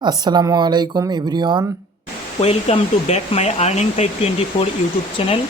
আসসালামু আলাইকুম everyone. Welcome to back my earning fight 24 YouTube channel.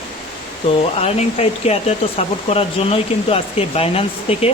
তো আর্নিং ফাইটকে এত সাপোর্ট করার জন্যই কিন্তু আজকে বাইন্যান্স থেকে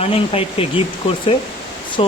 আর্নিং ফাইটকে গিফট করছে। সো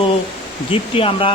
গিফটটি আমরা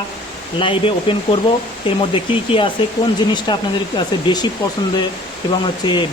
লাইভে ওপেন করব। এর মধ্যে কি কি আছে, কোন জিনিসটা আপনাদের কাছে বেশি পছন্দের এবং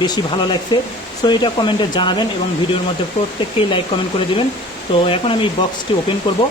বেশি ভালো লাগছে, সো এটা কমেন্টে জানাবেন এবং ভিডিওর মধ্যে প্রত্যেককেই লাইক কমেন্ট করে দিবেন। তো এখন আমি বক্সটি ওপেন করব।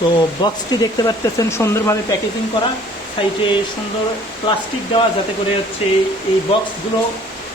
তো বক্সটি দেখতে পাচ্ছেন সুন্দরভাবে প্যাকেজিং করা, সাইডে সুন্দর প্লাস্টিক দেওয়া যাতে করে এই বক্সগুলো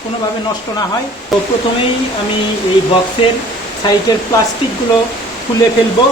কোনোভাবে নষ্ট না হয়। তো প্রথমেই আমি এই বক্সের সাইডের প্লাস্টিকগুলো খুলে ফেলবো।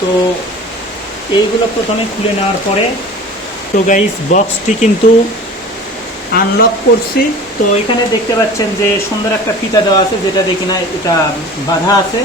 তো এইগুলো প্রথমে খুলে নেওয়ার পরে তো গাইস বক্সটি কিন্তু আনলক করছি। তো এখানে দেখতে পাচ্ছেন যে সুন্দর একটা ফিতা দেওয়া আছে, যেটা দেখি না এটা বাঁধা আছে।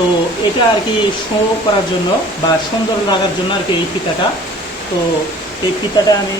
তো এটা আর কি শো করার জন্য বা সুন্দর লাগার জন্য আর কি এই ফিতাটা। তো এই ফিতাটা আমি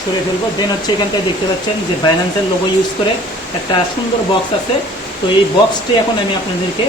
সরে ফেলবো। দেন এখানটায় দেখতে পাচ্ছেন যে বাইন্যান্সের লোগো ইউজ করে একটা সুন্দর বক্স আছে। তো এই বক্সটি এখন আমি আপনাদেরকে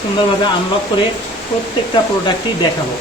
সুন্দরভাবে আনলক করে প্রত্যেকটা প্রোডাক্টই দেখাবো।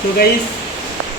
তো গাইস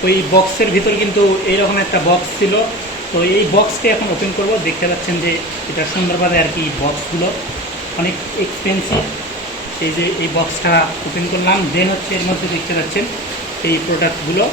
ওই বক্সের ভিতর কিন্তু এইরকম একটা বক্স ছিল। তো এই বক্সটি এখন ওপেন করব। দেখতে পাচ্ছেন যে এটা সুন্দরভাবে আর কি বক্সগুলো অনেক এক্সপেন্সিভ। এই যে এই বক্সটা ওপেন করলাম, দেন এর মধ্যে দেখতে পাচ্ছেন এই প্রোডাক্টগুলো।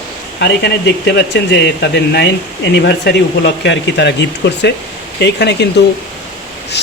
আর এখানে দেখতে পাচ্ছেন যে তাদের 9th অ্যানিভার্সারি উপলক্ষে আর কি তারা গিফট করছে। এইখানে কিন্তু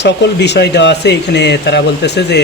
সকল বিষয় দেওয়া আছে। এখানে তারা বলতেছে যে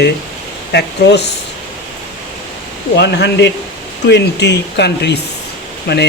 অ্যাক্রস 120 কান্ট্রিজ, মানে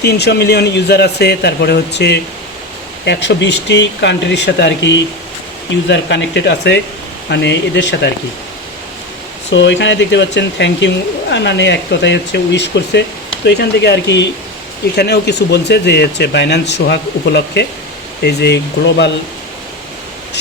300 মিলিয়ন ইউজার আছে। তারপরে 120টি কান্ট্রির সাথে আর কি ইউজার কানেক্টেড আছে, মানে এদের সাথে আর কি। সো এখানে দেখতে পাচ্ছেন থ্যাংক ইউ, মানে এক কথায় উইশ করছে। তো এখান থেকে আর কি এখানেও কিছু বলছে যে বাইন্যান্স সোহাগ উপলক্ষে এই যে গ্লোবাল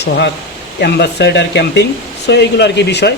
সোহাগ অ্যাম্বাসাডার ক্যাম্পিং, সো এইগুলো আর কি বিষয়।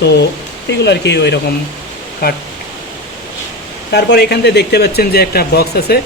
তো এইগুলো আর কি ওই রকম কার্ড। তারপর এখান থেকে দেখতে পাচ্ছেন যে একটা বক্স আছে।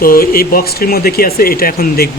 তো এই বক্সটির মধ্যে কি আছে এটা এখন দেখব।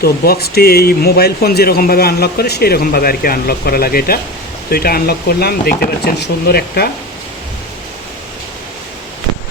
তো বক্সটি এই মোবাইল ফোন যেরকমভাবে আনলক করে সেই রকমভাবে আর কি আনলক করা লাগে এটা। তো এটা আনলক করলাম। দেখতে পাচ্ছেন সুন্দর একটা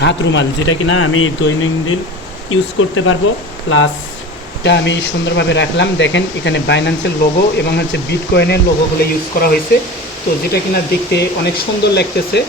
হাত রুমাল, যেটা কিনা আমি দৈনন্দিন ইউজ করতে পারবো। প্লাস এটা আমি সুন্দরভাবে রাখলাম। দেখেন এখানে বাইন্যান্সের লোগো এবং বিটকয়েনের লোগোগুলো ইউজ করা হয়েছে। তো যেটা কিনা দেখতে অনেক সুন্দর লাগতেছে।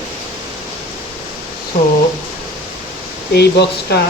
সো এই বক্সটা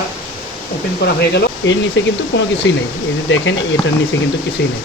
ওপেন করা হয়ে গেল। এর নিচে কিন্তু কোনো কিছুই নেই, এই যে দেখেন এটার নিচে কিন্তু কিছুই নেই।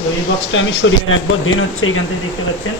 তো এই বক্সটা আমি সরিয়ে রাখবো। দেন এখান থেকে দেখতে পাচ্ছেন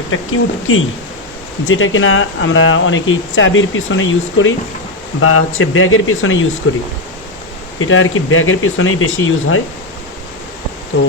একটা কিউট কি, যেটা কিনা আমরা অনেকেই চাবির পিছনে ইউজ করি বা ব্যাগের পিছনে ইউজ করি। এটা আর কি ব্যাগের পিছনেই বেশি ইউজ হয়। তো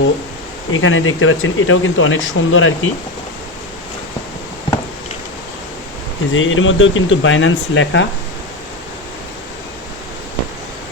এখানে দেখতে পাচ্ছেন এটাও কিন্তু অনেক সুন্দর আর কি। এই যে এর মধ্যেও কিন্তু বাইন্যান্স লেখা,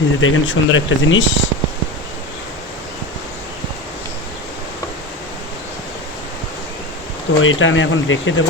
এই যে দেখেন সুন্দর একটা জিনিস। তো এটা আমি এখন রেখে দেব।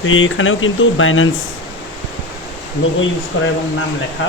তো এখানেও কিন্তু বাইন্যান্স লোগো ইউজ করা এবং নাম লেখা।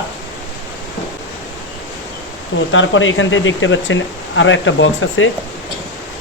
তো তারপরে এখান থেকে দেখতে পাচ্ছেন আরও একটা বক্স আছে।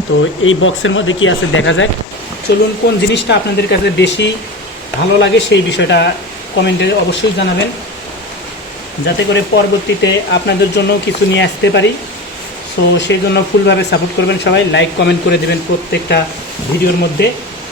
তো এই বক্সের মধ্যে কি আছে দেখা যাক। চলুন, কোন জিনিসটা আপনাদের কাছে বেশি ভালো লাগে সেই বিষয়টা কমেন্টে অবশ্যই জানাবেন, যাতে করে পরবর্তীতে আপনাদের জন্য কিছু নিয়ে আসতে পারি। সো সেই জন্য ফুলভাবে সাপোর্ট করবেন সবাই, লাইক কমেন্ট করে দেবেন প্রত্যেকটা ভিডিওর মধ্যে,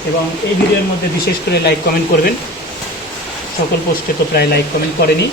এবং এই ভিডিওর মধ্যে বিশেষ করে লাইক কমেন্ট করবেন। সকল পোস্টে তো প্রায় লাইক কমেন্ট করেনি।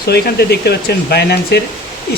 সো এখান থেকে দেখতে পাচ্ছেন বাইন্যান্সের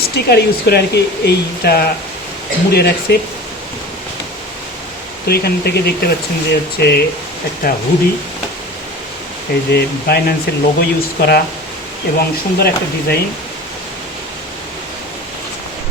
স্টিকার ইউজ করে আর কি এইটা মুড়ে রাখছে। তো এখান থেকে দেখতে পাচ্ছেন যে একটা হুডি, এই যে বাইন্যান্সের লোগো ইউজ করা এবং সুন্দর একটা ডিজাইন,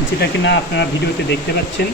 যেটা কিনা আপনারা ভিডিওতে দেখতে পাচ্ছেন।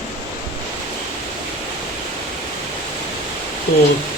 তো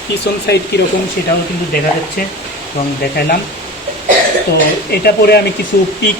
পিছন সাইড কীরকম সেটাও কিন্তু দেখা যাচ্ছে এবং দেখাইলাম। তো এটা পরে আমি কিছু পিক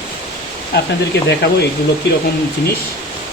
আপনাদেরকে দেখাবো, এগুলো কীরকম জিনিস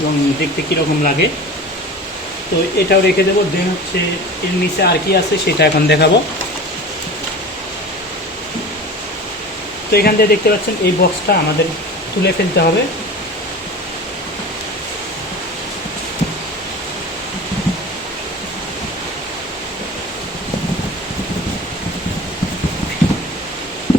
এবং দেখতে কীরকম লাগে। তো এটাও রেখে দেবো। দেন এর নিচে আর কি আছে সেটা এখন দেখাবো। তো এখান থেকে দেখতে পাচ্ছেন এই বক্সটা আমাদের তুলে ফেলতে হবে।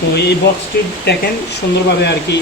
তো এই বক্সটি দেখেন সুন্দরভাবে আর কি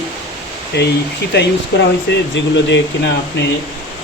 এই ফিতা ইউজ করা হয়েছে, যেগুলো দিয়ে কিনা আপনি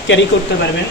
ক্যারি করতে পারবেন।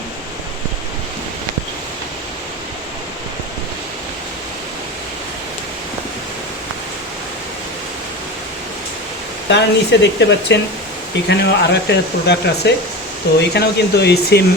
তার নিচে দেখতে পাচ্ছেন এখানেও আরও একটা প্রোডাক্ট আছে। তো এখানেও কিন্তু এই সেম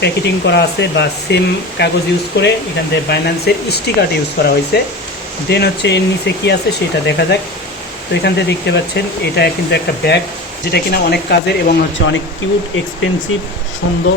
প্যাকেটিং করা আছে বা সেম কাগজ ইউজ করে এখান থেকে বাইন্যান্সের স্টিকারটা ইউজ করা হয়েছে। দেন হচ্ছে এর নিচে কী আছে সেটা দেখা যাক। তো এখান থেকে দেখতে পাচ্ছেন এটা কিন্তু একটা ব্যাগ, যেটা কিনা অনেক কাজের এবং হচ্ছে অনেক কিউট, এক্সপেন্সিভ, সুন্দর।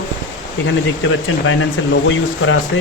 এখানে দেখতে পাচ্ছেন বাইন্যান্সের লোগো ইউজ করা আছে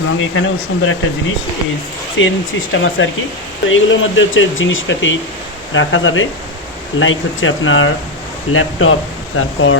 এবং এখানেও সুন্দর একটা জিনিস, এই চেন সিস্টেম আছে আর কি। তো এইগুলোর মধ্যে হচ্ছে জিনিসপাতি রাখা যাবে, লাইক হচ্ছে আপনার ল্যাপটপ, তারপর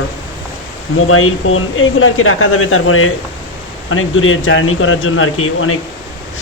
মোবাইল ফোন, এইগুলো আর কি রাখা যাবে। তারপরে অনেক দূরে জার্নি করার জন্য আর কি অনেক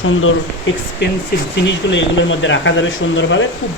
সুন্দর এক্সপেন্সিভ জিনিসগুলো এগুলোর মধ্যে রাখা যাবে সুন্দরভাবে, খুব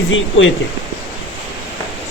ইজি ওয়েতে।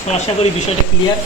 তো আশা করি বিষয়টা ক্লিয়ার।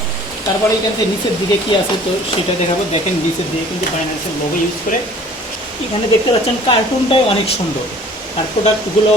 তারপরে এখান থেকে নিচের দিকে কী আছে তো সেটা দেখাবো। দেখেন নিচের দিকে কিন্তু বাইন্যান্সের লোগো ইউজ করে এখানে দেখতে পাচ্ছেন কার্টুনটাই অনেক সুন্দর। আর প্রোডাক্টগুলো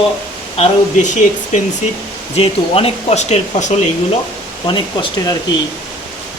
আরও বেশি এক্সপেন্সিভ, যেহেতু অনেক কষ্টের ফসল, এইগুলো অনেক কষ্টের আর কি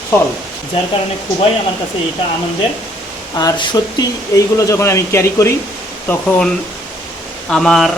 ফল, যার কারণে খুবই আমার কাছে এটা আনন্দের। আর সত্যি এইগুলো যখন আমি ক্যারি করি তখন আমার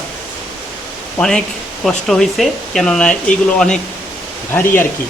অনেক কষ্ট হয়েছে, কেননা এইগুলো অনেক ভারী আর কি।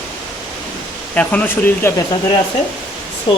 এখনও শরীরটা ব্যথা ধরে আছে। সো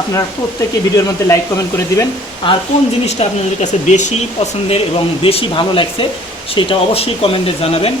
আপনারা প্রত্যেকে ভিডিওর মধ্যে লাইক কমেন্ট করে দিবেন। আর কোন জিনিসটা আপনাদের কাছে বেশি পছন্দের এবং বেশি ভালো লাগছে সেটা অবশ্যই কমেন্টে জানাবেন।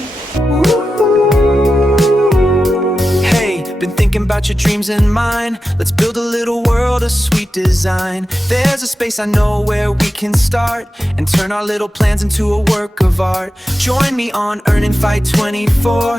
Been thinking about your dreams and mine. Let's build a little world of sweet design. There's a space I know where we can start and turn our little plans into a work of art. Join me on Earning Fight 24.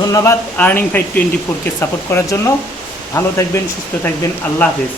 ধন্যবাদ earning fight 24 কে support করার জন্য। ভালো থাকবেন, সুস্থ থাকবেন, আল্লাহ হাফেজ।